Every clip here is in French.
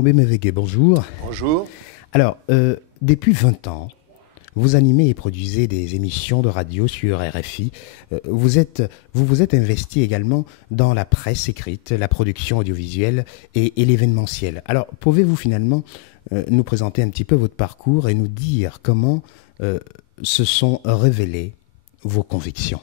Kamombe Mevegue, bonjour. Bonjour. Alors, depuis 20 ans, vous animez et produisez des émissions de radio sur RFI. Vous vous êtes investi également dans la presse écrite, la production audiovisuelle et l'événementiel. Alors, pouvez-vous finalement nous présenter un petit peu votre parcours et nous dire comment se sont révélées vos convictions?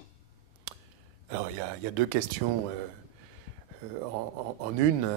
Alors, il y a deux questions en une.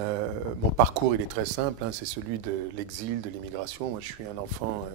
Mon parcours, il est très simple, hein, c'est celui de l'exil, de l'immigration. Moi, je suis un enfant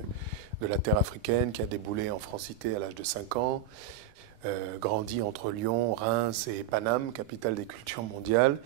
de la terre africaine qui a déboulé en Francité à l'âge de 5 ans, grandi entre Lyon, Reims et Paname, capitale des cultures mondiales,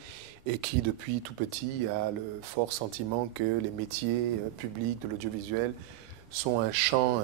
et qui, depuis tout petit, a le fort sentiment que les métiers publics de l'audiovisuel sont un champ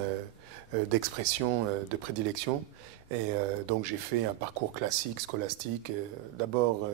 d'expression de prédilection. Et donc j'ai fait un parcours classique, scolastique. D'abord,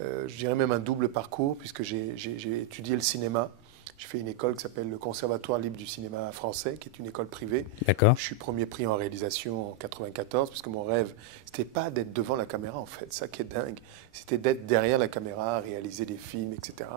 je dirais même un double parcours, puisque j'ai étudié le cinéma. J'ai fait une école qui s'appelle le Conservatoire libre du cinéma français, qui est une école privée. D'accord. Je suis premier prix en réalisation en 94, parce que mon rêve, c'était pas d'être devant la caméra, en fait. Ça qui est dingue. C'était d'être derrière la caméra, réaliser des films, etc.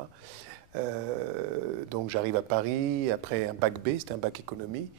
Donc j'arrive à Paris, après un bac B, c'était un bac économie.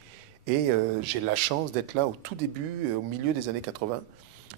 Et j'ai la chance d'être là au tout début, au milieu des années 80.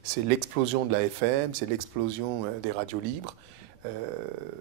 C'est l'explosion de la FM, c'est l'explosion des radios libres.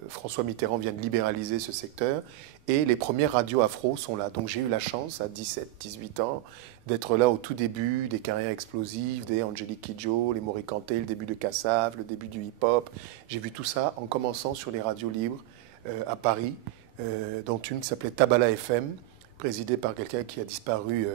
François Mitterrand vient de libéraliser ce secteur. Et les premières radios afro sont là. Donc j'ai eu la chance, à 17, 18 ans, d'être là au tout début des carrières explosives, des Angélique Kidjo, les Maury Kanté, le début de Kassav, le début du hip-hop. J'ai vu tout ça en commençant sur les radios libres à Paris, dont une qui s'appelait Tabala FM, présidée par quelqu'un qui a disparu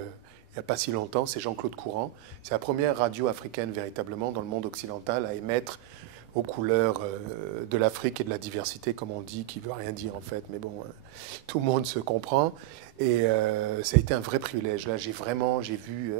il n'y a pas si longtemps, c'est Jean-Claude Courant. C'est la première radio africaine véritablement dans le monde occidental à émettre aux couleurs de l'Afrique et de la diversité, comme on dit, qui ne veut rien dire en fait, mais bon, tout le monde se comprend. Et ça a été un vrai privilège. Là, j'ai vu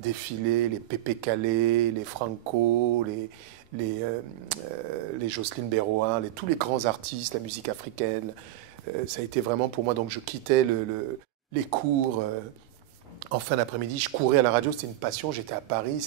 défiler les Pépé Calais, les Franco, les Jocelyne Berroa, tous les grands artistes, la musique africaine. Ça a été vraiment pour moi, donc je quittais les cours en fin d'après-midi, je courais à la radio, c'était une passion, j'étais à Paris,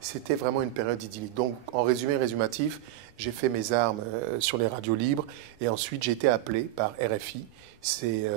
c'était vraiment une période idyllique. Donc en résumatif, j'ai fait mes armes sur les radios libres et ensuite j'ai été appelé par RFI. C'est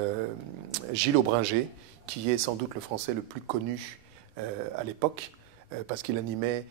Gilles Aubringer, qui est sans doute le Français le plus connu à l'époque, parce qu'il animait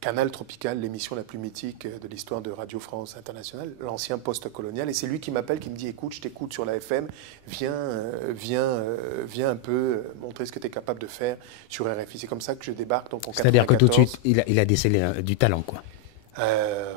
Canal Tropical, l'émission la plus mythique de l'histoire de Radio France Internationale, l'ancien post-colonial. Et c'est lui qui m'appelle, qui me dit « Écoute, je t'écoute sur la FM, viens un peu montrer ce que tu es capable de faire sur RFI ». C'est comme ça que je débarque donc en 94. C'est-à-dire que tout de suite, il a décelé du talent, quoi.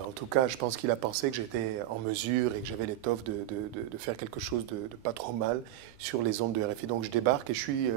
En tout cas, je pense qu'il a pensé que j'étais en mesure et que j'avais l'étoffe de faire quelque chose de pas trop mal sur les ondes de RFI. Donc je débarque et je suis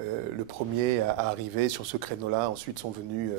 le premier à arriver sur ce créneau-là. Ensuite sont venus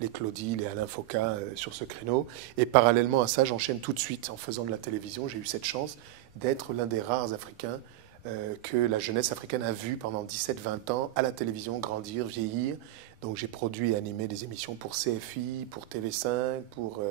les Claudie, les Alain Foka sur ce créneau. Et parallèlement à ça, j'enchaîne tout de suite en faisant de la télévision. J'ai eu cette chance d'être l'un des rares Africains que la jeunesse africaine a vu pendant 17-20 ans à la télévision grandir, vieillir. Donc j'ai produit et animé des émissions pour CFI, pour TV5, pour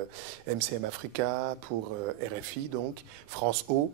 MCM Africa, pour RFI, donc France O,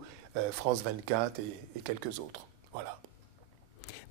France 24 et quelques autres. Voilà.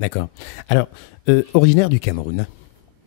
D'accord. Alors, originaire du Cameroun,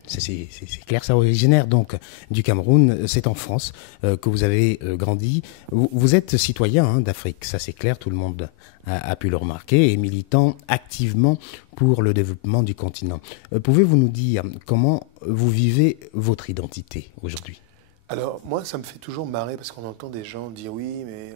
c'est clair, ça, originaire donc du Cameroun, c'est en France que vous avez grandi. Vous êtes citoyen d'Afrique, ça c'est clair, tout le monde a pu le remarquer, et militant activement pour le développement du continent. Pouvez-vous nous dire comment vous vivez votre identité aujourd'hui? Alors moi, ça me fait toujours marrer parce qu'on entend des gens dire oui, mais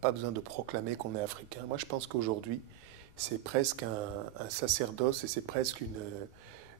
pas besoin de proclamer qu'on est africain. Moi, je pense qu'aujourd'hui, c'est presque un sacerdoce et c'est presque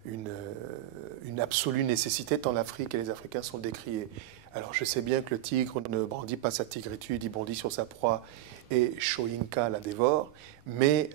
une absolue nécessité tant l'Afrique et les Africains sont décriés. Alors je sais bien que le tigre ne brandit pas sa tigritude, il bondit sur sa proie et Shoyinka la dévore, mais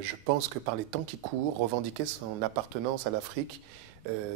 je pense que par les temps qui courent, revendiquer son appartenance à l'Afrique,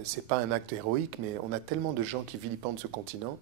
c'est pas un acte héroïque, mais on a tellement de gens qui vilipendent ce continent.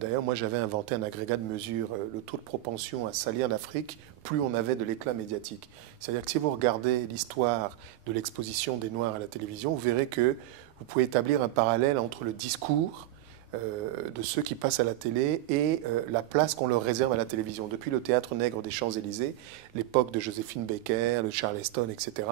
D'ailleurs, moi j'avais inventé un agrégat de mesure, le taux de propension à salir l'Afrique, plus on avait de l'éclat médiatique. C'est-à-dire que si vous regardez l'histoire de l'exposition des Noirs à la télévision, vous verrez que vous pouvez établir un parallèle entre le discours de ceux qui passent à la télé et la place qu'on leur réserve à la télévision. Depuis le théâtre nègre des Champs-Élysées, l'époque de Joséphine Baker, de Charleston, etc.,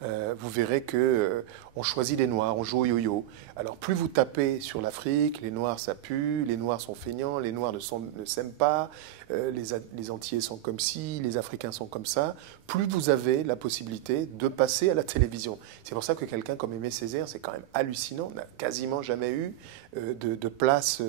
vous verrez que on choisit les Noirs, on joue au yo-yo. Alors plus vous tapez sur l'Afrique, les Noirs ça pue, les Noirs sont feignants, les Noirs ne s'aiment pas, les Antillais sont comme ci, les Africains sont comme ça, plus vous avez la possibilité de passer à la télévision. C'est pour ça que quelqu'un comme Aimé Césaire, c'est quand même hallucinant, n'a quasiment jamais eu de place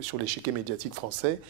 sur l'échiquier médiatique français.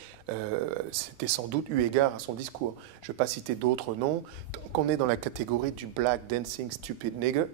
C'était sans doute eu égard à son discours. Je ne vais pas citer d'autres noms. Tant qu'on est dans la catégorie du Black Dancing Stupid Nigger,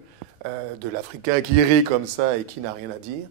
de l'Africain qui rit comme ça et qui n'a rien à dire,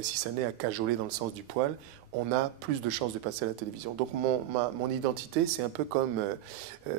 si ça n'est à cajoler dans le sens du poil, on a plus de chances de passer à la télévision. Donc mon identité, c'est un peu comme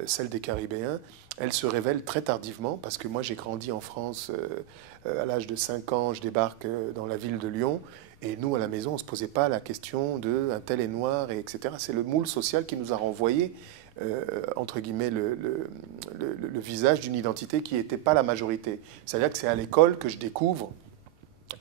celle des Caribéens. Elle se révèle très tardivement parce que moi j'ai grandi en France à l'âge de 5 ans, je débarque dans la ville de Lyon et nous à la maison on ne se posait pas la question de un tel est noir, et etc. C'est le moule social qui nous a renvoyé entre guillemets le visage d'une identité qui n'était pas la majorité. C'est-à-dire que c'est à l'école que je découvre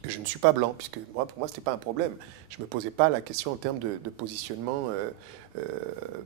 que je ne suis pas blanc, puisque pour moi, ce n'était pas un problème. Je ne me posais pas la question en termes de positionnement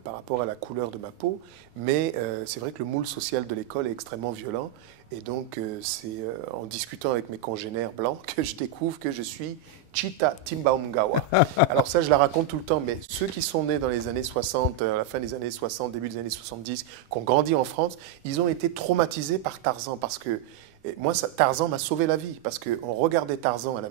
par rapport à la couleur de ma peau, mais c'est vrai que le moule social de l'école est extrêmement violent, et donc c'est en discutant avec mes congénères blancs que je découvre que je suis Chita Timbaumgawa. Alors ça, je la raconte tout le temps, mais ceux qui sont nés dans les années 60, à la fin des années 60, début des années 70, qui ont grandi en France, ils ont été traumatisés par Tarzan, parce que et moi, Tarzan m'a sauvé la vie parce qu'on regardait Tarzan à la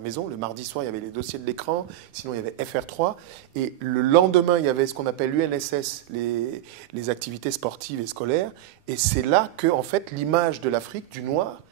maison. Le mardi soir, il y avait les dossiers de l'écran. Sinon, il y avait FR3. Et le lendemain, il y avait ce qu'on appelle l'UNSS, les activités sportives et scolaires. Et c'est là que, en fait, l'image de l'Afrique, du noir,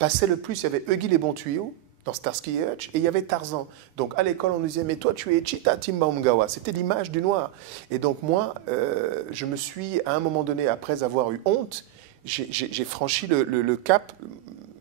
passait le plus. Il y avait Huggy les bons tuyaux dans Starsky et Hutch et il y avait Tarzan. Donc, à l'école, on nous disait, mais toi, tu es Chita Timbaumgawa. C'était l'image du noir. Et donc, moi, je me suis, à un moment donné, après avoir eu honte, j'ai franchi le cap.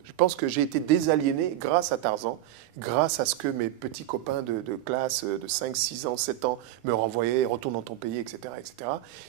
Je pense que j'ai été désaliéné grâce à Tarzan, grâce à ce que mes petits copains de classe de 5, 6 ans, 7 ans me renvoyaient, retourne dans ton pays, etc. etc.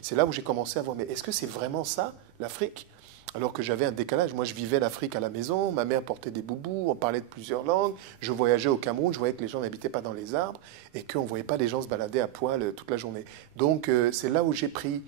C'est là où j'ai commencé à voir, mais est-ce que c'est vraiment ça, l'Afrique? Alors que j'avais un décalage. Moi, je vivais l'Afrique à la maison, ma mère portait des boubous, on parlait de plusieurs langues, je voyageais au Cameroun, je voyais que les gens n'habitaient pas dans les arbres et qu'on ne voyait pas les gens se balader à poil toute la journée. Donc, c'est là où j'ai pris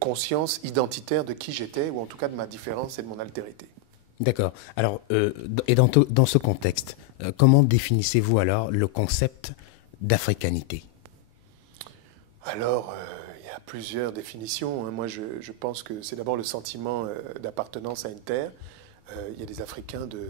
conscience identitaire de qui j'étais, ou en tout cas de ma différence et de mon altérité. D'accord. Alors, et dans ce contexte, comment définissez-vous alors le concept d'africanité? Alors, il y a plusieurs définitions. Moi, je pense que c'est d'abord le sentiment d'appartenance à une terre. Il y a des Africains de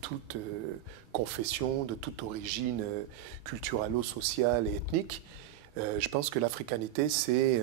toute confession, de toute origine culturalo-sociale et ethnique. Je pense que l'africanité, c'est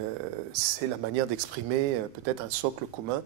la manière d'exprimer peut-être un socle commun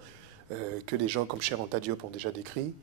que des gens comme Cheikh Anta Diop ont déjà décrit.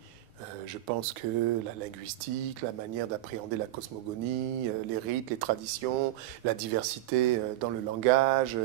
Je pense que la linguistique, la manière d'appréhender la cosmogonie, les rites, les traditions, la diversité dans le langage,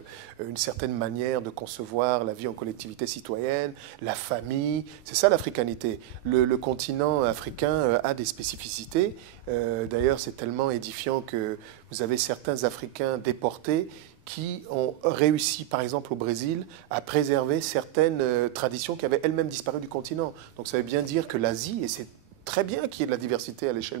une certaine manière de concevoir la vie en collectivité citoyenne, la famille, c'est ça l'africanité. Le continent africain a des spécificités. D'ailleurs, c'est tellement édifiant que vous avez certains Africains déportés qui ont réussi, par exemple au Brésil, à préserver certaines traditions qui avaient elles-mêmes disparu du continent. Donc ça veut bien dire que l'Asie, et c'est très bien qu'il y ait de la diversité à l'échelle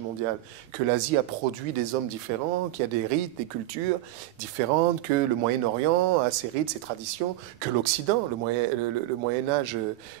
mondiale, que l'Asie a produit des hommes différents, qu'il y a des rites, des cultures différentes, que le Moyen-Orient a ses rites, ses traditions, que l'Occident, le Moyen-Âge,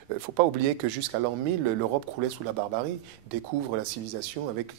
il ne faut pas oublier que jusqu'à l'an 1000, l'Europe croulait sous la barbarie, découvre la civilisation avec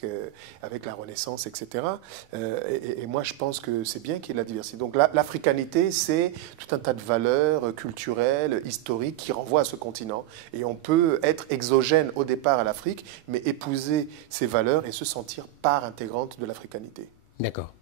la Renaissance, etc. Et moi, je pense que c'est bien qu'il y ait de la diversité. Donc l'africanité, c'est tout un tas de valeurs culturelles, historiques, qui renvoient à ce continent. Et on peut être exogène au départ à l'Afrique, mais épouser ces valeurs et se sentir part intégrante de l'africanité. D'accord.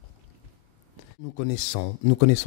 Nous connaissons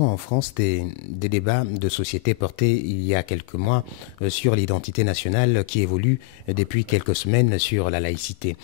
en France des débats de société portés il y a quelques mois sur l'identité nationale qui évolue depuis quelques semaines sur la laïcité.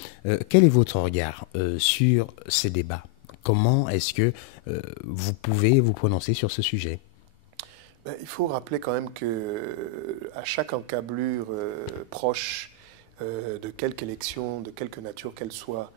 Quel est votre regard sur ces débats? Comment est-ce que vous pouvez vous prononcer sur ce sujet? Il faut rappeler quand même qu'à chaque encablure proche de quelque élection, de quelque nature qu'elle soit,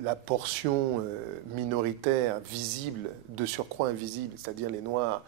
la portion minoritaire visible, de surcroît invisible, c'est-à-dire les Noirs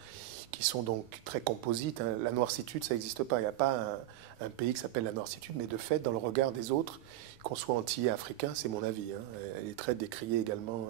qui sont donc très composites. Hein. La noircitude, ça n'existe pas. Il n'y a pas un pays qui s'appelle la noircitude, mais de fait, dans le regard des autres, qu'on soit antillais, africain, c'est mon avis. Hein. Elle est très décriée également.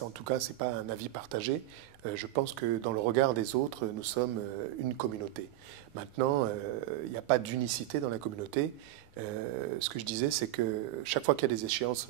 En tout cas, ce n'est pas un avis partagé. Je pense que dans le regard des autres, nous sommes une communauté. Maintenant, il n'y a pas d'unicité dans la communauté. Ce que je disais, c'est que chaque fois qu'il y a des échéances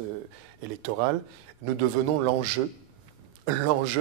électorales, nous devenons l'enjeu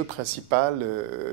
principal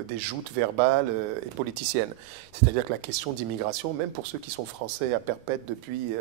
des joutes verbales et politiciennes. C'est-à-dire que la question d'immigration, même pour ceux qui sont français à perpète depuis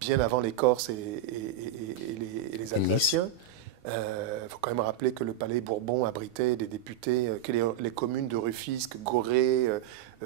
bien avant les Corses et les Alsaciens, faut quand même rappeler que le Palais Bourbon abritait des députés, que les communes de Rufisque, Gorée,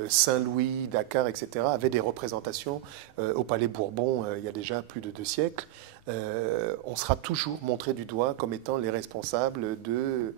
Saint-Louis, Dakar, etc., avaient des représentations au Palais Bourbon il y a déjà plus de 2 siècles. On sera toujours montré du doigt comme étant les responsables de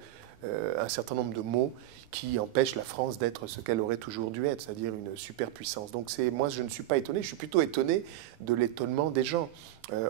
un certain nombre de mots qui empêchent la France d'être ce qu'elle aurait toujours dû être, c'est-à-dire une superpuissance. Donc moi, je ne suis pas étonné, je suis plutôt étonné de l'étonnement des gens.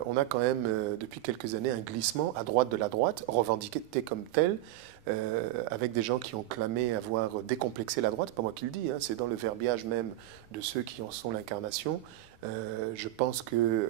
On a quand même, depuis quelques années, un glissement à droite de la droite, revendiqué comme tel, avec des gens qui ont clamé avoir décomplexé la droite. C'est pas moi qui le dis, hein, c'est dans le verbiage même de ceux qui en sont l'incarnation. Je pense que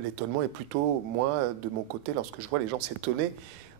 l'étonnement est plutôt, moi, de mon côté, lorsque je vois les gens s'étonner.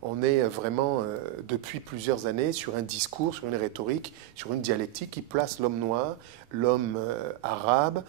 On est vraiment, depuis plusieurs années, sur un discours, sur une rhétorique, sur une dialectique qui place l'homme noir, l'homme arabe,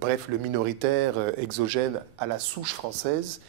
bref, le minoritaire exogène à la souche française,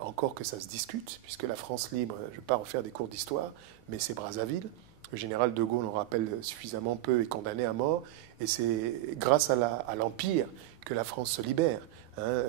encore que ça se discute, puisque la France libre, je ne vais pas en faire des cours d'histoire, mais c'est Brazzaville. Le général de Gaulle en rappelle suffisamment peu et condamné à mort. Et c'est grâce à l'Empire que la France se libère. Hein,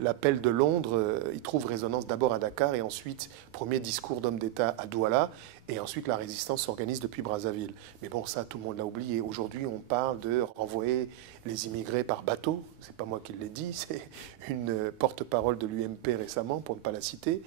l'appel de Londres, il trouve résonance d'abord à Dakar et ensuite, premier discours d'homme d'État à Douala, et ensuite la résistance s'organise depuis Brazzaville. Mais bon, ça, tout le monde l'a oublié. Aujourd'hui, on parle de renvoyer les immigrés par bateau. C'est pas moi qui l'ai dit, c'est une porte-parole de l'UMP récemment, pour ne pas la citer.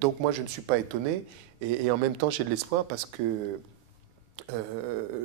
Donc moi, je ne suis pas étonné, et en même temps, j'ai de l'espoir parce que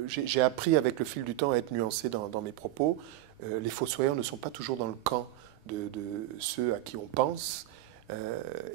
j'ai appris avec le fil du temps à être nuancé dans mes propos. Les fossoyeurs ne sont pas toujours dans le camp de ceux à qui on pense,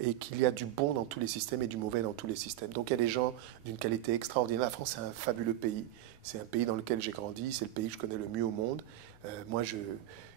et qu'il y a du bon dans tous les systèmes et du mauvais dans tous les systèmes. Donc il y a des gens d'une qualité extraordinaire. La France, c'est un fabuleux pays. C'est un pays dans lequel j'ai grandi. C'est le pays que je connais le mieux au monde.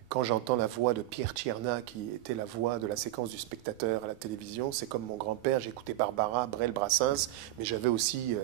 Quand j'entends la voix de Pierre Tierna, qui était la voix de la séquence du Spectateur à la télévision, c'est comme mon grand-père. J'écoutais Barbara, Brel, Brassens, mais j'avais aussi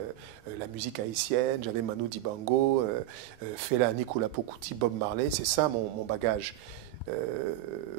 la musique haïtienne, j'avais Manu Dibango, Fela Nicolas Pocuti, Bob Marley. C'est ça mon bagage.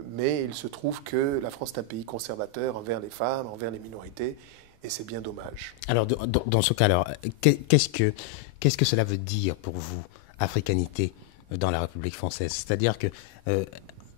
Mais il se trouve que la France est un pays conservateur envers les femmes, envers les minorités, et c'est bien dommage. Alors, dans ce cas, qu'est-ce que cela veut dire pour vous, africanité dans la République française? C'est-à-dire que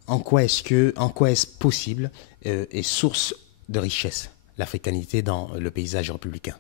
en quoi est-ce possible et source de richesse l'africanité dans le paysage républicain?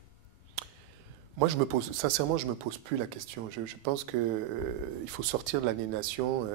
Moi, sincèrement, je me pose plus la question. Je pense qu'il faut sortir de l'aliénation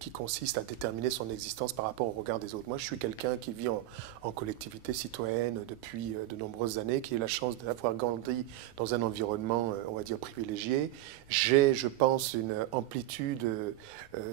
qui consiste à déterminer son existence par rapport au regard des autres. Moi, je suis quelqu'un qui vit en collectivité citoyenne depuis de nombreuses années, qui a eu la chance d'avoir grandi dans un environnement, on va dire, privilégié. J'ai, je pense, une amplitude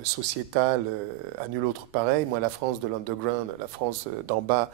sociétale à nul autre pareil. Moi, la France de l'underground, la France d'en bas,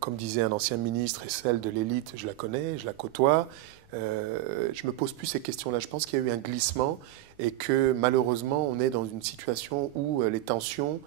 comme disait un ancien ministre, et celle de l'élite, je la connais, je la côtoie. Je me pose plus ces questions-là. Je pense qu'il y a eu un glissement et que malheureusement, on est dans une situation où les tensions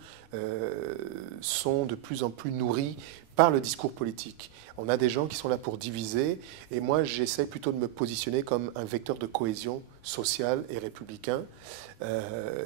sont de plus en plus nourries par le discours politique. On a des gens qui sont là pour diviser, et moi, j'essaie plutôt de me positionner comme un vecteur de cohésion sociale et républicain.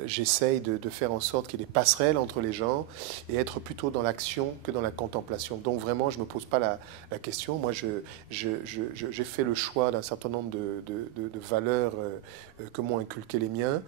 J'essaye de faire en sorte qu'il y ait des passerelles entre les gens et être plutôt dans l'action que dans la contemplation. Donc vraiment, je ne me pose pas la question. Moi, j'ai fait le choix d'un certain nombre de valeurs que m'ont inculqué les miens.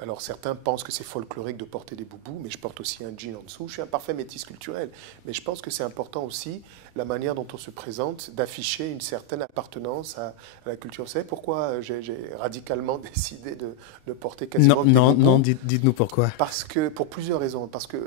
Alors certains pensent que c'est folklorique de porter des boubous, mais je porte aussi un jean en dessous. Je suis un parfait métis culturel. Mais je pense que c'est important aussi, la manière dont on se présente, d'afficher une certaine appartenance à la culture. Vous savez pourquoi j'ai radicalement décidé de porter quasiment des boubous? Non, dites-nous pourquoi. Parce que, pour plusieurs raisons. Parce que,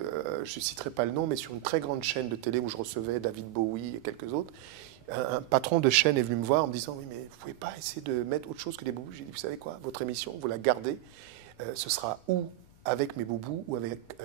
je ne citerai pas le nom, mais sur une très grande chaîne de télé où je recevais David Bowie et quelques autres, un patron de chaîne est venu me voir en me disant « Oui, mais vous ne pouvez pas essayer de mettre autre chose que des boubous ?» J'ai dit « Vous savez quoi, votre émission, vous la gardez, ce sera ou avec mes boubous ou avec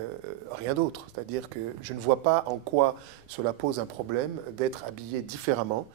rien d'autre. C'est-à-dire que je ne vois pas en quoi cela pose un problème d'être habillé différemment.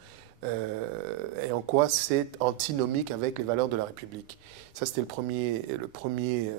et en quoi c'est antinomique avec les valeurs de la République. Ça, c'était le premier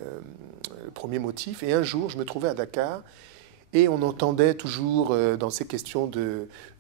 motif. Et un jour, je me trouvais à Dakar et on entendait toujours dans ces questions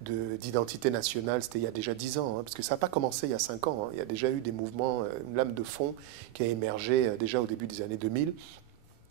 d'identité nationale, c'était il y a déjà 10 ans, hein, parce que ça n'a pas commencé il y a 5 ans, hein, il y a déjà eu des mouvements, une lame de fond qui a émergé déjà au début des années 2000.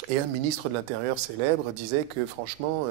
Et un ministre de l'Intérieur célèbre disait que franchement,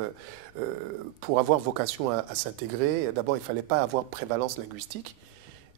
pour avoir vocation à s'intégrer, d'abord il ne fallait pas avoir prévalence linguistique,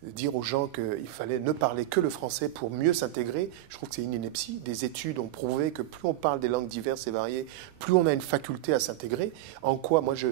dire aux gens qu'il fallait ne parler que le français pour mieux s'intégrer, je trouve que c'est une ineptie. Des études ont prouvé que plus on parle des langues diverses et variées, plus on a une faculté à s'intégrer. En quoi, moi, je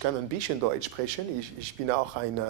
kann ein bisschen Deutsch sprechen, ich bin auch ein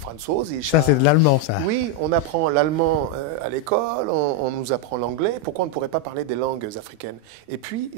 Franzose. Ça, c'est de l'allemand, ça. Oui, on apprend l'allemand à l'école, on nous apprend l'anglais. Pourquoi on ne pourrait pas parler des langues africaines? Et puis,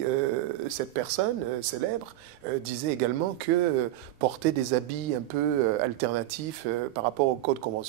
cette personne célèbre disait également que porter des habits un peu alternatifs par rapport au code conventionnel,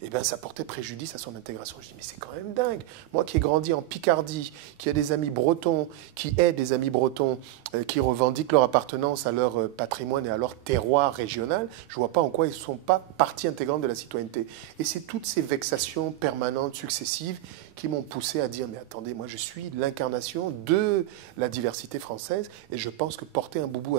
eh ben, ça portait préjudice à son intégration. Je dis, mais c'est quand même dingue. Moi qui ai grandi en Picardie, qui ai des amis bretons, qui ai des amis bretons, qui revendiquent leur appartenance à leur patrimoine et à leur terroir régional, je ne vois pas en quoi ils ne sont pas partie intégrante de la citoyenneté. Et c'est toutes ces vexations permanentes, successives, qui m'ont poussé à dire, mais attendez, moi je suis l'incarnation de la diversité française, et je pense que porter un boubou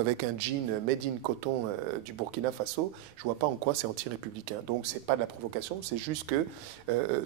avec un jean made in coton du Burkina Faso, je ne vois pas en quoi c'est anti-républicain. Donc c'est pas de la provocation, c'est juste que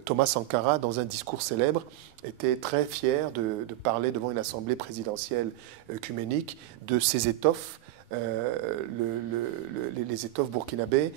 Thomas Sankara, dans un discours célèbre, était très fier de parler devant une assemblée présidentielle œcuménique de ses étoffes, les étoffes burkinabés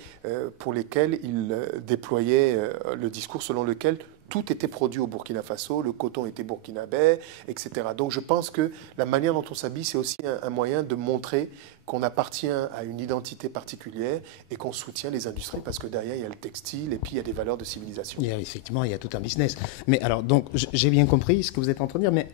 pour lesquelles il déployait le discours selon lequel tout était produit au Burkina Faso, le coton était burkinabé, etc. Donc je pense que la manière dont on s'habille, c'est aussi un moyen de montrer qu'on appartient à une identité particulière et qu'on soutient les industries, parce que derrière, il y a le textile et puis il y a des valeurs de civilisation. Effectivement, il y a tout un business. Mais alors, donc, j'ai bien compris ce que vous êtes en train de dire, mais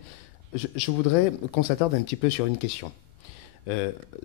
je voudrais qu'on s'attarde un petit peu sur une question.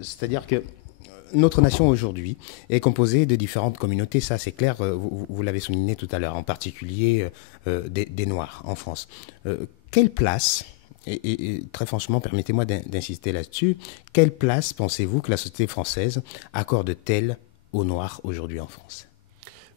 C'est-à-dire que notre nation aujourd'hui est composée de différentes communautés, ça c'est clair, vous l'avez souligné tout à l'heure, en particulier des Noirs en France. Quelle place, et très franchement, permettez-moi d'insister là-dessus, quelle place pensez-vous que la société française accorde-t-elle aux Noirs aujourd'hui en France ?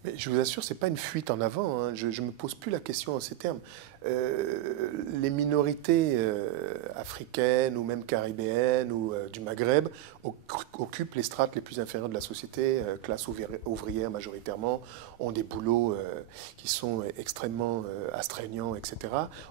Mais je vous assure, ce n'est pas une fuite en avant, hein. Je ne me pose plus la question en ces termes. Les minorités africaines ou même caribéennes ou du Maghreb occupent les strates les plus inférieures de la société, classe ouvrière majoritairement, ont des boulots qui sont extrêmement astreignants, etc.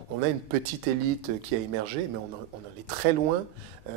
On a une petite élite qui a émergé, mais on en est très loin,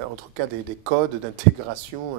en tout cas des codes d'intégration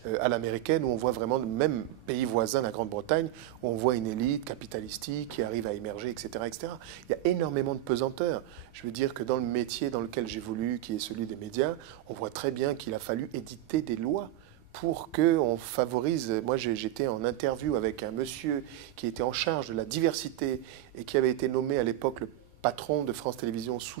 à l'américaine, où on voit vraiment, même pays voisin, la Grande-Bretagne, où on voit une élite capitalistique qui arrive à émerger, etc., etc. Il y a énormément de pesanteur. Je veux dire que dans le métier dans lequel j'évolue, qui est celui des médias, on voit très bien qu'il a fallu éditer des lois pour qu'on favorise. Moi, j'étais en interview avec un monsieur qui était en charge de la diversité et qui avait été nommé à l'époque le patron de France Télévisions sous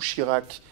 Chirac,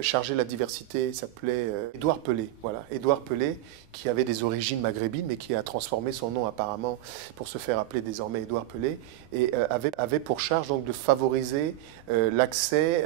chargé de la diversité, s'appelait Édouard Pelé. Voilà, Édouard Pelé, qui avait des origines maghrébines, mais qui a transformé son nom apparemment pour se faire appeler désormais Édouard Pelé, et avait pour charge donc de favoriser l'accès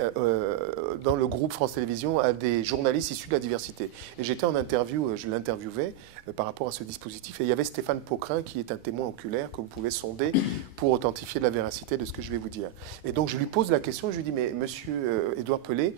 dans le groupe France Télévisions à des journalistes issus de la diversité. Et j'étais en interview, je l'interviewais par rapport à ce dispositif, et il y avait Stéphane Pocrin, qui est un témoin oculaire que vous pouvez sonder pour authentifier la véracité de ce que je vais vous dire. Et donc je lui pose la question, je lui dis, mais monsieur Édouard Pelé,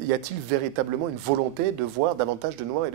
y a-t-il véritablement une volonté de voir davantage de Noirs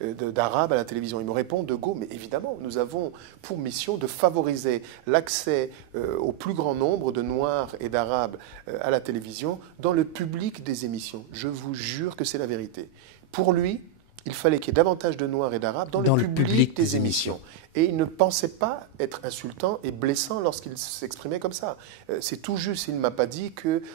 et d'Arabes à la télévision? Il me répond de go, mais évidemment, nous avons pour mission de favoriser l'accès au plus grand nombre de Noirs et d'Arabes à la télévision dans le public des émissions. Je vous jure que c'est la vérité. Pour lui, il fallait qu'il y ait davantage de Noirs et d'Arabes dans le public des émissions. Et il ne pensait pas être insultant et blessant lorsqu'il s'exprimait comme ça. C'est tout juste, il ne m'a pas dit que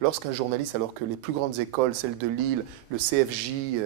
lorsqu'un journaliste, alors que les plus grandes écoles, celle de Lille, le CFJ,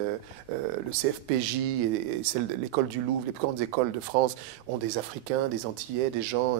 le CFPJ et l'école du Louvre, les plus grandes écoles de France, ont des Africains, des Antillais, des gens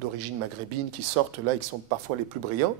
d'origine maghrébine qui sortent là et qui sont parfois les plus brillants.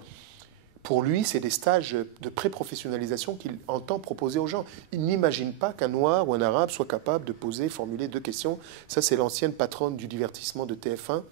Pour lui, c'est des stages de pré-professionnalisation qu'il entend proposer aux gens. Il n'imagine pas qu'un Noir ou un Arabe soit capable de formuler 2 questions. Ça, c'est l'ancienne patronne du divertissement de TF1,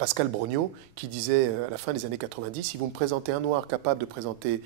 Pascal Brognaud, qui disait à la fin des années 90, si vous me présentez un noir capable de présenter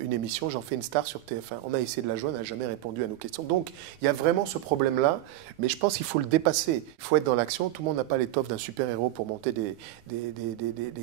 une émission, j'en fais une star sur TF1. On a essayé de la joindre, elle n'a jamais répondu à nos questions. Donc il y a vraiment ce problème-là, mais je pense qu'il faut le dépasser. Il faut être dans l'action. Tout le monde n'a pas l'étoffe d'un super-héros pour monter des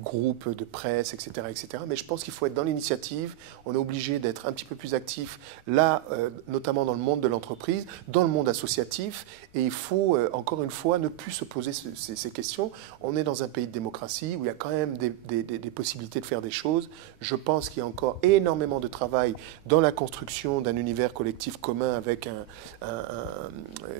groupes de presse, etc., etc. Mais je pense qu'il faut être dans l'initiative. On est obligé d'être un petit peu plus actif là, notamment dans le monde de l'entreprise, dans le monde associatif. Et il faut, encore une fois, ne plus se poser ces questions. On est dans un pays de démocratie où il y a quand même des possibilités de faire des choses. Je pense qu'il y a encore énormément de travail dans la construction d'un univers collectif commun avec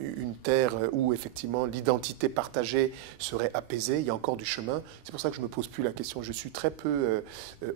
une terre où effectivement l'identité partagée serait apaisée. Il y a encore du chemin. C'est pour ça que je ne me pose plus la question. Je suis très peu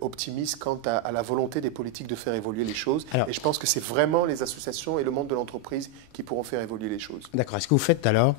optimiste quant à la volonté des politiques de faire évoluer les choses. Alors, et je pense que c'est vraiment les associations et le monde de l'entreprise qui pourront faire évoluer les choses. D'accord. Est-ce que vous faites alors,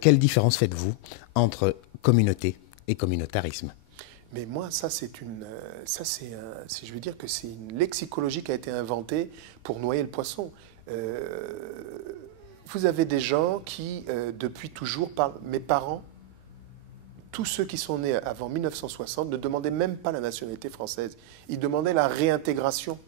quelle différence faites-vous entre communauté et communautarisme? Mais moi, je veux dire que c'est une lexicologie qui a été inventée pour noyer le poisson. Vous avez des gens qui, depuis toujours, parlent. Mes parents, tous ceux qui sont nés avant 1960, ne demandaient même pas la nationalité française. Ils demandaient la réintégration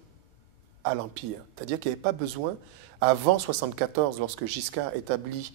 à l'Empire. C'est-à-dire qu'il n'y avait pas besoin, avant 1974, lorsque Giscard établit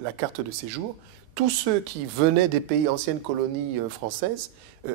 la carte de séjour, tous ceux qui venaient des pays anciennes colonies françaises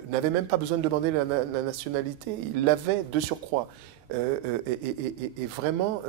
n'avaient même pas besoin de demander la nationalité. Ils l'avaient de surcroît. Et vraiment,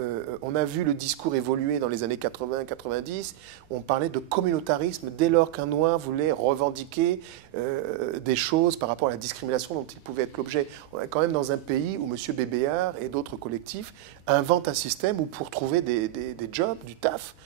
on a vu le discours évoluer dans les années 80-90. On parlait de communautarisme dès lors qu'un noir voulait revendiquer des choses par rapport à la discrimination dont il pouvait être l'objet. On est quand même dans un pays où M. Bébéard et d'autres collectifs inventent un système où pour trouver des jobs, du taf,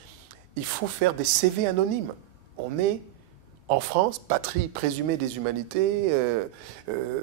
il faut faire des CV anonymes. On est en France, patrie présumée des humanités,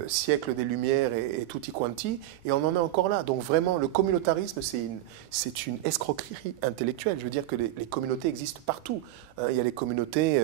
siècle des Lumières et tutti quanti, et on en est encore là. Donc vraiment, le communautarisme, c'est une escroquerie intellectuelle. Je veux dire que les communautés existent partout. Hein. Il y a les communautés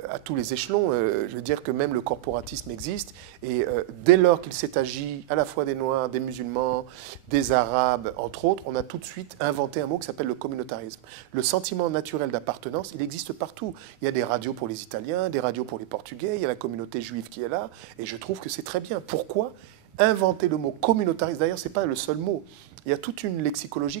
à tous les échelons. Je veux dire que même le corporatisme existe. Et dès lors qu'il s'est agi à la fois des Noirs, des musulmans, des Arabes, entre autres, on a tout de suite inventé un mot qui s'appelle le communautarisme. Le sentiment naturel d'appartenance, il existe partout. Il y a des radios pour les Italiens, des radios pour les Portugais, il y a la communauté juive qui est là, et je trouve que c'est très bien. Pourquoi inventer le mot communautariste? D'ailleurs, ce n'est pas le seul mot. Il y a toute une lexicologie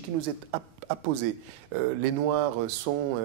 qui nous est apposée. Les Noirs sont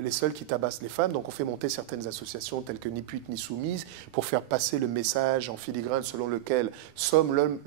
les seuls qui tabassent les femmes, donc on fait monter certaines associations telles que Ni Pute Ni Soumise pour faire passer le message en filigrane selon lequel seul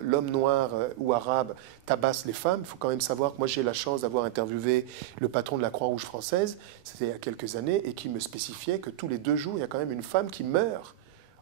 l'homme noir ou arabe tabasse les femmes. Il faut quand même savoir que moi j'ai la chance d'avoir interviewé le patron de la Croix-Rouge française, c'était il y a quelques années, et qui me spécifiait que tous les 2 jours, il y a quand même une femme qui meurt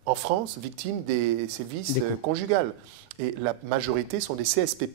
en France, victimes des sévices conjugales. Et la majorité sont des CSP+,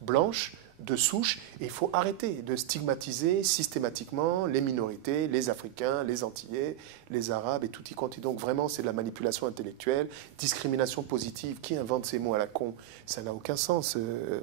blanches, de souche. Et il faut arrêter de stigmatiser systématiquement les minorités, les Africains, les Antillais, les Arabes et tout y compte. Donc vraiment, c'est de la manipulation intellectuelle, discrimination positive. Qui invente ces mots à la con? Ça n'a aucun sens.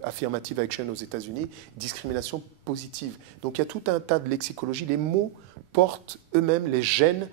Affirmative action aux États-Unis, discrimination positive. Donc il y a tout un tas de lexicologie. Les mots portent eux-mêmes les gènes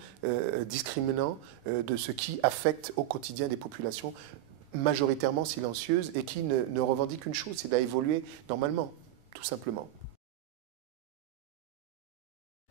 discriminants de ce qui affecte au quotidien des populations majoritairement silencieuses et qui ne revendiquent qu'une chose, c'est d'évoluer normalement, tout simplement.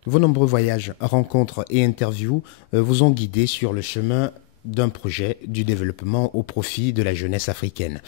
Vos nombreux voyages, rencontres et interviews vous ont guidé sur le chemin d'un projet du développement au profit de la jeunesse africaine.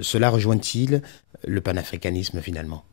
Cela rejoint-il le panafricanisme finalement?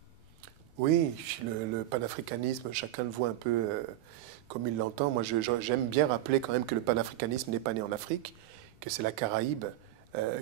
Oui, le panafricanisme, chacun le voit un peu comme il l'entend. Moi, j'aime bien rappeler quand même que le panafricanisme n'est pas né en Afrique, que c'est la Caraïbe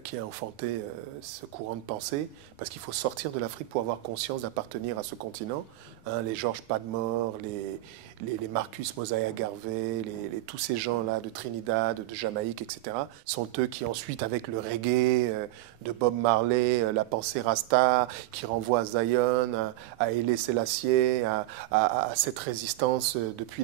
qui a enfanté ce courant de pensée, parce qu'il faut sortir de l'Afrique pour avoir conscience d'appartenir à ce continent. Hein, les Georges Padmore, les Marcus Mosiah Garvey, tous ces gens-là de Trinidad, de Jamaïque, etc., sont eux qui ensuite, avec le reggae de Bob Marley, la pensée Rasta, qui renvoie à Zion, à Haïlé Sélassié, à cette résistance depuis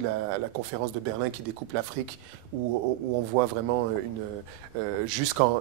la conférence de Berlin qui découpe l'Afrique, où on voit vraiment jusqu'à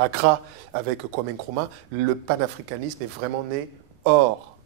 Accra avec Kwame Nkrumah, le panafricanisme est vraiment né hors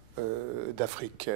d'Afrique.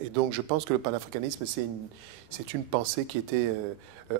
Et donc je pense que le panafricanisme, c'est une pensée qui était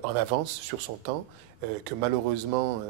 en avance sur son temps, que malheureusement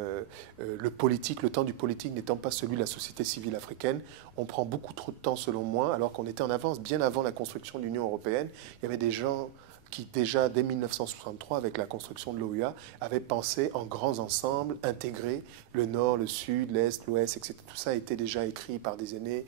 le temps du politique n'étant pas celui de la société civile africaine, on prend beaucoup trop de temps selon moi, alors qu'on était en avance bien avant la construction de l'Union européenne. Il y avait des gens qui déjà dès 1963, avec la construction de l'OUA, avait pensé en grands ensembles, intégrés, le nord, le sud, l'est, l'ouest, etc. Tout ça a été déjà écrit par des aînés.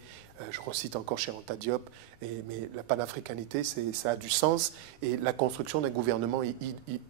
Je recite encore Cheikh Anta Diop, mais la panafricanité, ça a du sens. Et la construction d'un gouvernement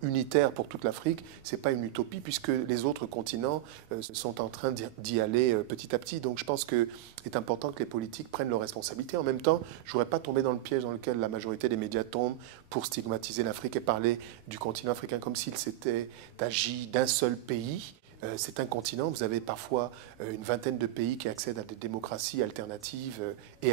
unitaire pour toute l'Afrique, ce n'est pas une utopie, puisque les autres continents sont en train d'y aller petit à petit. Donc je pense qu'il est important que les politiques prennent leurs responsabilités. En même temps, je ne voudrais pas tomber dans le piège dans lequel la majorité des médias tombent pour stigmatiser l'Afrique et parler du continent africain comme s'il s'était agi d'un seul pays. C'est un continent, vous avez parfois une vingtaine de pays qui accèdent à des démocraties alternatives et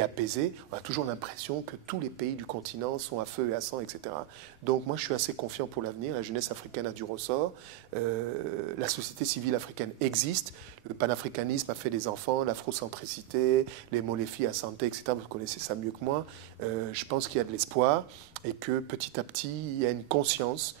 apaisées. On a toujours l'impression que tous les pays du continent sont à feu et à sang, etc. Donc moi je suis assez confiant pour l'avenir, la jeunesse africaine a du ressort, la société civile africaine existe, le panafricanisme a fait des enfants, l'afrocentricité, les mots, les filles à santé, etc. Vous connaissez ça mieux que moi. Je pense qu'il y a de l'espoir et que petit à petit il y a une conscience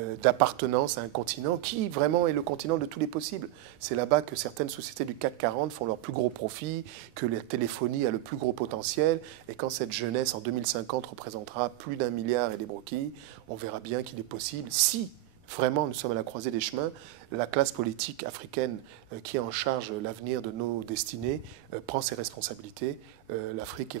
d'appartenance à un continent qui vraiment est le continent de tous les possibles. C'est là-bas que certaines sociétés du CAC 40 font leur plus gros profit, que la téléphonie a le plus gros potentiel, et quand cette jeunesse en 2050 représentera plus d'1 milliard et des broquilles, on verra bien qu'il est possible, si vraiment nous sommes à la croisée des chemins, la classe politique africaine qui est en charge l'avenir de nos destinées prend ses responsabilités. L'Afrique est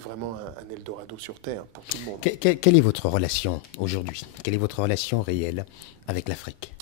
vraiment un Eldorado sur Terre pour tout le monde. Quelle est votre relation aujourd'hui? Quelle est votre relation réelle avec l'Afrique?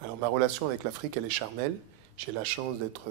Alors ma relation avec l'Afrique, elle est charnelle. J'ai la chance d'être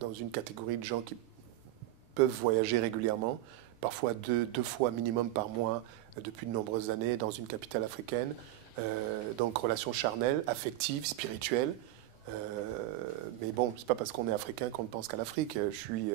dans une catégorie de gens qui peuvent voyager régulièrement, parfois deux fois minimum par mois depuis de nombreuses années dans une capitale africaine. Donc relation charnelle, affective, spirituelle. Mais bon, c'est pas parce qu'on est africain qu'on ne pense qu'à l'Afrique. Je suis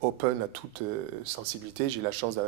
open à toute sensibilité. J'ai la chance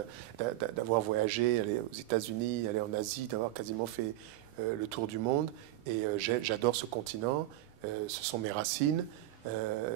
d'avoir voyagé, aller aux États-Unis, aller en Asie, d'avoir quasiment fait le tour du monde. Et j'adore ce continent. Ce sont mes racines.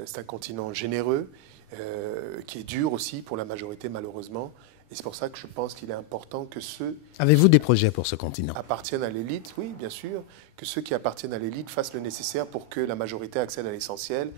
C'est un continent généreux, qui est dur aussi pour la majorité, malheureusement. Et c'est pour ça que je pense qu'il est important que ceux... Avez-vous des projets pour ce continent? Appartiennent à l'élite, oui, bien sûr. Que ceux qui appartiennent à l'élite fassent le nécessaire pour que la majorité accède à l'essentiel.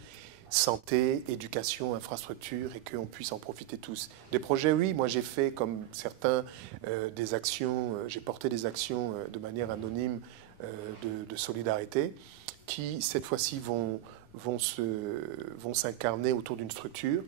Santé, éducation, infrastructure, et qu'on puisse en profiter tous. Des projets, oui. Moi, j'ai fait, comme certains, des actions. J'ai porté des actions de manière anonyme de solidarité qui, cette fois-ci, vont s'incarner autour d'une structure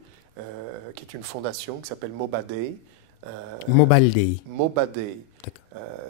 qui est une fondation qui s'appelle Moba Day. Mobile Day. Moba Day.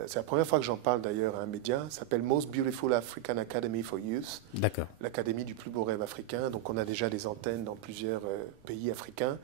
C'est la première fois que j'en parle d'ailleurs à un média. Ça s'appelle Most Beautiful African Academy for Youth. D'accord. L'académie du plus beau rêve africain. Donc on a déjà des antennes dans plusieurs pays africains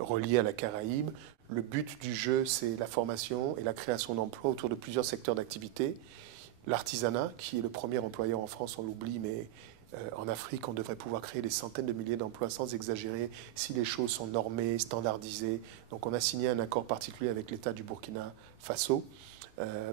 reliés à la Caraïbe. Le but du jeu, c'est la formation et la création d'emplois autour de plusieurs secteurs d'activité. L'artisanat, qui est le premier employeur en France, on l'oublie, mais en Afrique, on devrait pouvoir créer des centaines de milliers d'emplois sans exagérer si les choses sont normées, standardisées. Donc on a signé un accord particulier avec l'État du Burkina Faso,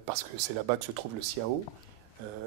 parce que c'est là-bas que se trouve le CIAO,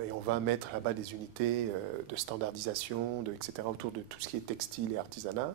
et on va mettre là-bas des unités de standardisation, etc., autour de tout ce qui est textile et artisanat.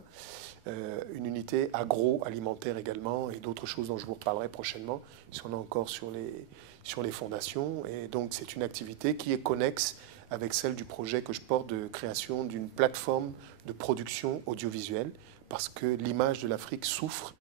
Une unité agroalimentaire également, et d'autres choses dont je vous reparlerai prochainement, si on est encore sur les fondations. Et donc c'est une activité qui est connexe avec celle du projet que je porte de création d'une plateforme de production audiovisuelle, parce que l'image de l'Afrique souffre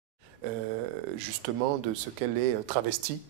justement de ce qu'elle est travestie.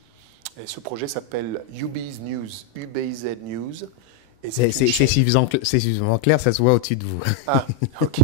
Et ce projet s'appelle UBZ News, UBZ News. C'est suffisamment clair, ça se voit au-dessus de vous. Ah, ok.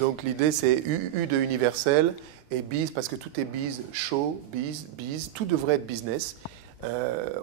Donc l'idée, c'est U de universel et biz, parce que tout est biz, show, biz, tout devrait être business.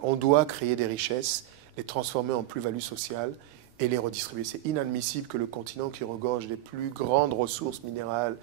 On doit créer des richesses, les transformer en plus-value sociale et les redistribuer. C'est inadmissible que le continent qui regorge des plus grandes ressources minérales,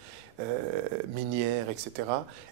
minières, etc.,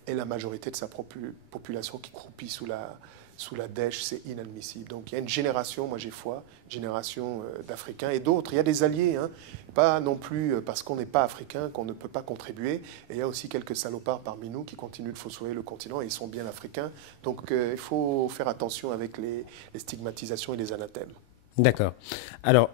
ait la majorité de sa population qui croupit sous la dèche. C'est inadmissible. Donc il y a une génération, moi j'ai foi, une génération d'Africains et d'autres. Il y a des alliés, hein, pas non plus parce qu'on n'est pas africain qu'on ne peut pas contribuer. Et il y a aussi quelques salopards parmi nous qui continuent de fossoyer le continent et ils sont bien africains. Donc il faut faire attention avec les stigmatisations et les anathèmes. D'accord. Alors,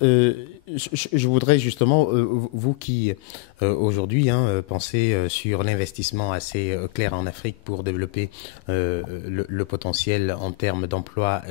je voudrais justement, vous qui aujourd'hui pensez sur l'investissement assez clair en Afrique pour développer le potentiel en termes d'emploi,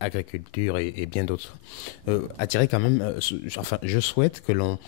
agriculture et bien d'autres, attirer quand même, enfin, je souhaite que l'on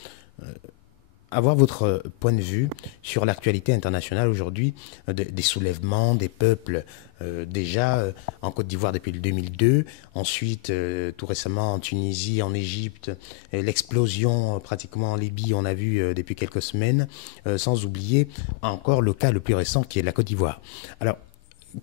avoir votre point de vue sur l'actualité internationale aujourd'hui, des soulèvements, des peuples, déjà en Côte d'Ivoire depuis le 2002, ensuite tout récemment en Tunisie, en Égypte, l'explosion pratiquement en Libye, on a vu depuis quelques semaines, sans oublier encore le cas le plus récent qui est la Côte d'Ivoire. Alors,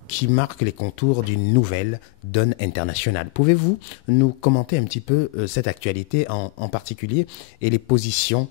qui marque les contours d'une nouvelle donne internationale. Pouvez-vous nous commenter un petit peu cette actualité en particulier et les positions,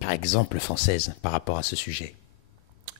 par exemple, françaises par rapport à ce sujet?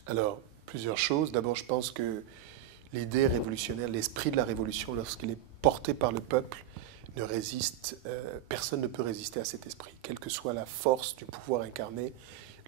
Alors, plusieurs choses. D'abord, je pense que l'idée révolutionnaire, l'esprit de la révolution, lorsqu'il est porté par le peuple, ne résiste, personne ne peut résister à cet esprit, quelle que soit la force du pouvoir incarné.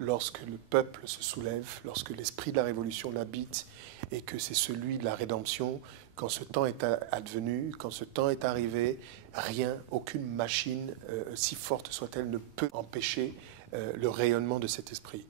Lorsque le peuple se soulève, lorsque l'esprit de la révolution l'habite et que c'est celui de la rédemption, quand ce temps est advenu, quand ce temps est arrivé, rien, aucune machine, si forte soit-elle, ne peut empêcher le rayonnement de cet esprit.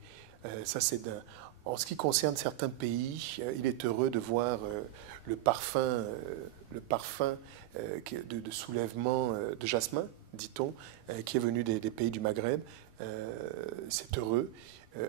Ça, c'est en ce qui concerne certains pays, il est heureux de voir le parfum de soulèvement de jasmin, dit-on, qui est venu des pays du Maghreb. C'est heureux.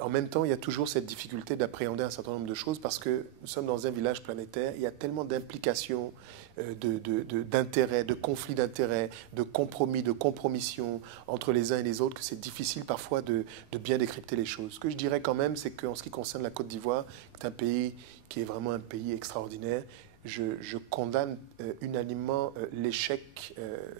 En même temps, il y a toujours cette difficulté d'appréhender un certain nombre de choses parce que nous sommes dans un village planétaire. Il y a tellement d'implications, d'intérêts, de conflits d'intérêts, de compromis, de compromissions entre les uns et les autres que c'est difficile parfois de bien décrypter les choses. Ce que je dirais quand même, c'est qu'en ce qui concerne la Côte d'Ivoire, qui est un pays qui est vraiment un pays extraordinaire, je condamne unanimement l'échec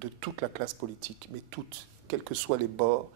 de toute la classe politique, mais toute, quels que soient les bords,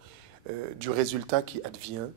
du résultat qui advient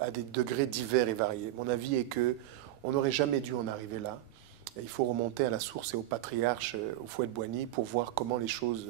à des degrés divers et variés. Mon avis est que on n'aurait jamais dû en arriver là. Il faut remonter à la source et au patriarche, au Houphouët-Boigny, pour voir comment les choses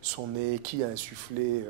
sont nées, qui a insufflé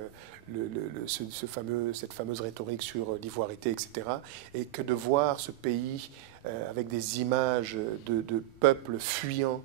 cette fameuse rhétorique sur l'ivoirité, etc. Et que de voir ce pays avec des images de peuples fuyant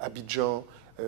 Abidjan,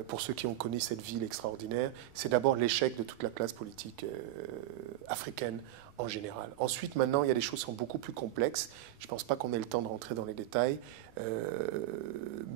pour ceux qui ont connu cette ville extraordinaire, c'est d'abord l'échec de toute la classe politique africaine en général. Ensuite, maintenant, il y a des choses qui sont beaucoup plus complexes. Je ne pense pas qu'on ait le temps de rentrer dans les détails,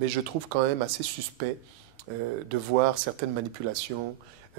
mais je trouve quand même assez suspect de voir certaines manipulations,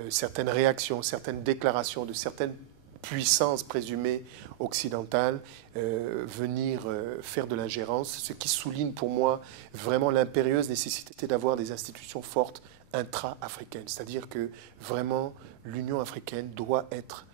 certaines réactions, certaines déclarations de certaines puissances présumées occidentales venir faire de l'ingérence, ce qui souligne pour moi vraiment l'impérieuse nécessité d'avoir des institutions fortes intra-africaines. C'est-à-dire que vraiment l'Union africaine doit être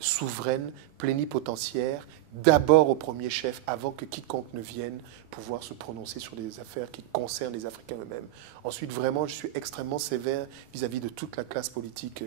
souveraine, plénipotentiaire, d'abord au premier chef, avant que quiconque ne vienne pouvoir se prononcer sur des affaires qui concernent les Africains eux-mêmes. Ensuite, vraiment, je suis extrêmement sévère vis-à-vis de toute la classe politique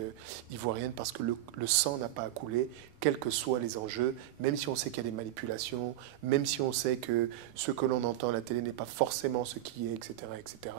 ivoirienne parce que le sang n'a pas à couler, quels que soient les enjeux, même si on sait qu'il y a des manipulations, même si on sait que ce que l'on entend à la télé n'est pas forcément ce qui est, etc., etc.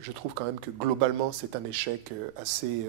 Je trouve quand même que globalement, c'est un échec assez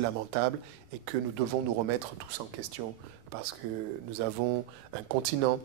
lamentable et que nous devons nous remettre tous en question parce que nous avons un continent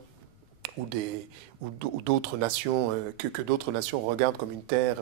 où d'autres nations, que d'autres nations regardent comme une terre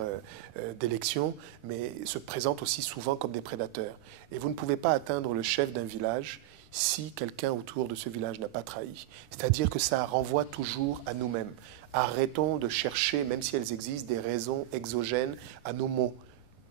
d'élection, mais se présentent aussi souvent comme des prédateurs. Et vous ne pouvez pas atteindre le chef d'un village si quelqu'un autour de ce village n'a pas trahi. C'est-à-dire que ça renvoie toujours à nous-mêmes. Arrêtons de chercher, même si elles existent, des raisons exogènes à nos maux.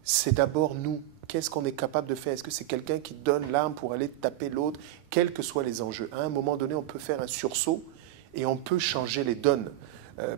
C'est d'abord nous. Qu'est-ce qu'on est capable de faire? Est-ce que c'est quelqu'un qui donne l'arme pour aller taper l'autre, quels que soient les enjeux? À un moment donné, on peut faire un sursaut et on peut changer les donnes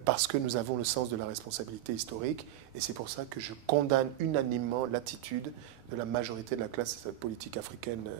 parce que nous avons le sens de la responsabilité historique. Et c'est pour ça que je condamne unanimement l'attitude de la majorité de la classe politique africaine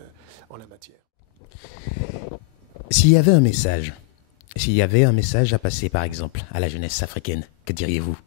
en la matière. S'il y avait un message, à passer, par exemple, à la jeunesse africaine, que diriez-vous?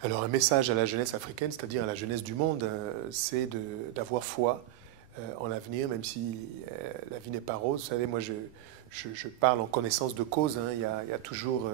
Alors un message à la jeunesse africaine, c'est-à-dire à la jeunesse du monde, c'est d'avoir foi en l'avenir, même si la vie n'est pas rose. Vous savez, moi je parle en connaissance de cause, hein. Il y a toujours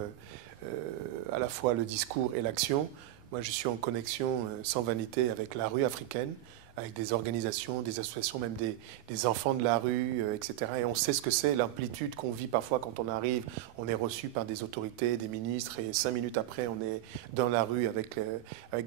à la fois le discours et l'action. Moi je suis en connexion sans vanité avec la rue africaine, avec des organisations, des associations, même des enfants de la rue, etc. Et on sait ce que c'est, l'amplitude qu'on vit parfois quand on arrive. On est reçu par des autorités, des ministres, et 5 minutes après, on est dans la rue avec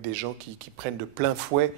des gens qui prennent de plein fouet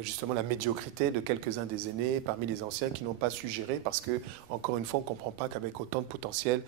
justement la médiocrité de quelques-uns des aînés parmi les anciens qui n'ont pas su gérer parce que, encore une fois, on ne comprend pas qu'avec autant de potentiel,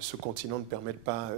ce continent ne permet pas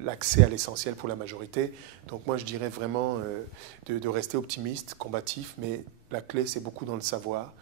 l'accès à l'essentiel pour la majorité. Donc moi, je dirais vraiment de rester optimiste, combatif, mais la clé, c'est beaucoup dans le savoir,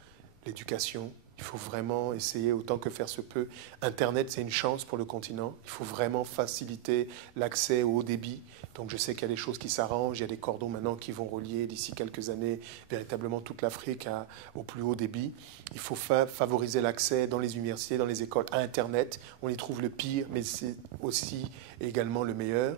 l'éducation. Il faut vraiment essayer autant que faire se peut. Internet, c'est une chance pour le continent. Il faut vraiment faciliter l'accès au haut débit. Donc je sais qu'il y a des choses qui s'arrangent. Il y a des cordons maintenant qui vont relier d'ici quelques années véritablement toute l'Afrique au plus haut débit. Il faut favoriser l'accès dans les universités, dans les écoles à Internet. On y trouve le pire, mais c'est aussi également le meilleur.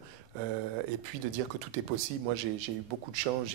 Et puis de dire que tout est possible. Moi, j'ai eu beaucoup de chance.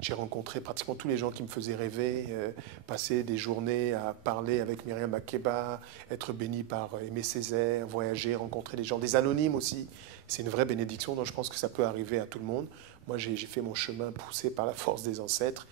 J'ai rencontré pratiquement tous les gens qui me faisaient rêver, passer des journées à parler avec Myriam Makeba, être béni par Aimé Césaire, voyager, rencontrer des gens, des anonymes aussi. C'est une vraie bénédiction, donc je pense que ça peut arriver à tout le monde. Moi, j'ai fait mon chemin poussé par la force des ancêtres.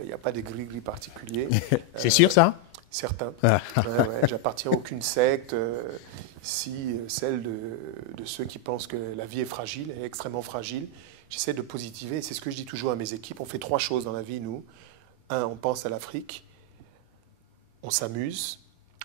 Il n'y a pas de gris-gris particulier. C'est sûr, ça? Certains. Ouais, j'appartiens à aucune secte. Si celle de ceux qui pensent que la vie est fragile, elle est extrêmement fragile, j'essaie de positiver. C'est ce que je dis toujours à mes équipes. On fait 3 choses dans la vie, nous. 1, on pense à l'Afrique, on s'amuse,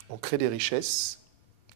on crée des richesses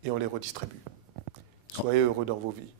et on les redistribue. Soyez heureux dans vos vies.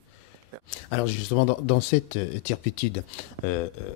Alors justement, dans cette turpitude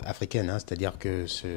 africaine, c'est-à-dire que ce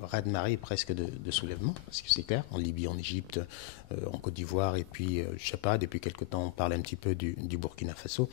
raz-de-marée presque de soulèvement, parce que c'est clair, en Libye, en Égypte, en Côte d'Ivoire, et puis, je ne sais pas, depuis quelque temps, on parle un petit peu du Burkina Faso.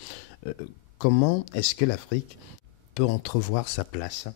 Comment est-ce que l'Afrique peut entrevoir sa place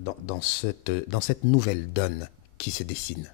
dans cette nouvelle donne qui se dessine?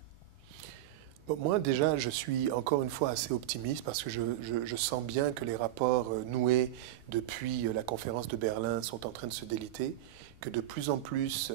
Moi, déjà, je suis encore une fois assez optimiste parce que je sens bien que les rapports noués depuis la conférence de Berlin sont en train de se déliter, que de plus en plus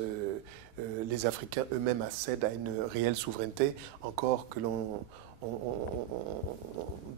les Africains eux-mêmes accèdent à une réelle souveraineté, encore que l'on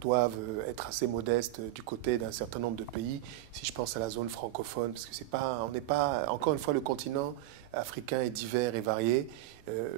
doive être assez modeste du côté d'un certain nombre de pays. Si je pense à la zone francophone, parce que on n'est pas, encore une fois, le continent africain est divers et varié.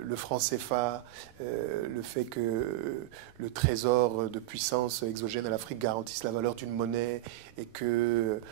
Le franc CFA, le fait que le trésor de puissance exogène à l'Afrique garantisse la valeur d'une monnaie et que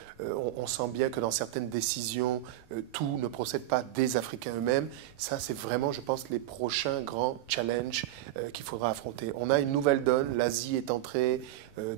on sent bien que dans certaines décisions, tout ne procède pas des Africains eux-mêmes. Ça, c'est vraiment, je pense, les prochains grands challenges qu'il faudra affronter. On a une nouvelle donne. L'Asie est entrée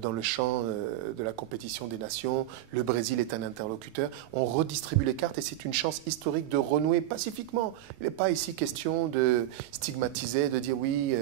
dans le champ de la compétition des nations. Le Brésil est un interlocuteur. On redistribue les cartes et c'est une chance historique de renouer pacifiquement. Il n'est pas ici question de stigmatiser, de dire oui,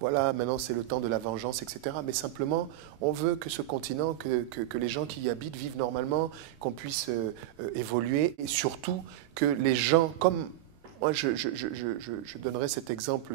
voilà, maintenant c'est le temps de la vengeance, etc. Mais simplement, on veut que ce continent, que les gens qui y habitent vivent normalement, qu'on puisse évoluer et surtout que les gens, comme moi, je donnerai cet exemple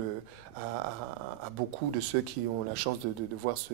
à beaucoup de ceux qui ont la chance de voir ce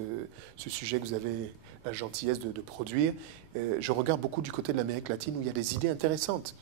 sujet que vous avez la gentillesse de produire. Je regarde beaucoup du côté de l'Amérique latine où il y a des idées intéressantes.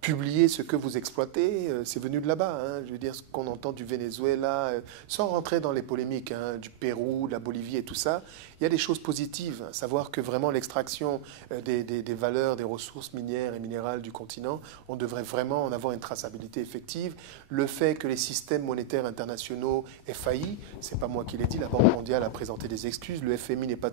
Publier ce que vous exploitez, c'est venu de là-bas. Je veux dire, ce qu'on entend du Venezuela, sans rentrer dans les polémiques, du Pérou, de la Bolivie et tout ça, il y a des choses positives. Savoir que vraiment l'extraction des valeurs, des ressources minières et minérales du continent, on devrait vraiment en avoir une traçabilité effective. Le fait que les systèmes monétaires internationaux aient failli, c'est pas moi qui l'ai dit, la Banque mondiale a présenté des excuses. Le FMI n'est pas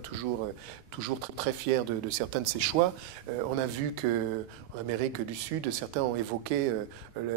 toujours très fier de certains de ses choix. On a vu qu'en Amérique du Sud, certains ont évoqué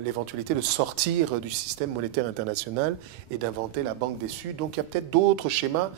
l'éventualité de sortir du système monétaire international et d'inventer la Banque des Sud. Donc il y a peut-être d'autres schémas.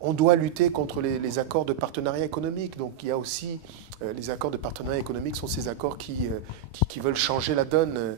On doit lutter contre les accords de partenariat économique. Donc il y a aussi les accords de partenariat économique sont ces accords qui veulent changer la donne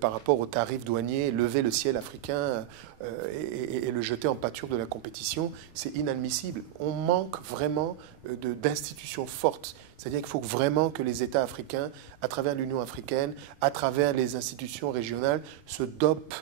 par rapport aux tarifs douaniers, lever le ciel africain et le jeter en pâture de la compétition. C'est inadmissible. On manque vraiment d'institutions fortes. C'est-à-dire qu'il faut vraiment que les États africains, à travers l'Union africaine, à travers les institutions régionales, se dopent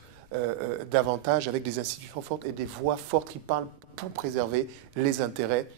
davantage avec des institutions fortes et des voix fortes qui parlent pour préserver les intérêts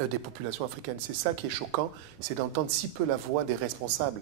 des populations africaines. C'est ça qui est choquant, c'est d'entendre si peu la voix des responsables,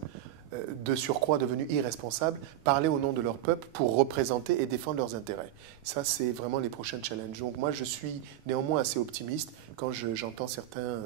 de surcroît devenus irresponsables, parler au nom de leur peuple pour représenter et défendre leurs intérêts. Ça, c'est vraiment les prochains challenges. Donc moi, je suis néanmoins assez optimiste quand j'entends certains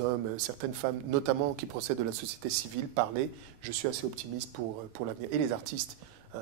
hommes, certaines femmes, notamment qui procèdent de la société civile, parler. Je suis assez optimiste pour l'avenir. Et les artistes.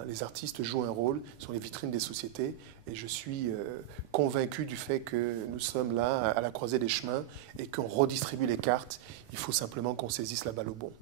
Les artistes jouent un rôle, sont les vitrines des sociétés et je suis convaincu du fait que nous sommes là à la croisée des chemins et qu'on redistribue les cartes. Il faut simplement qu'on saisisse la balle au bon.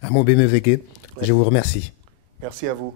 Amo Bemeveke, je vous remercie. Merci à vous.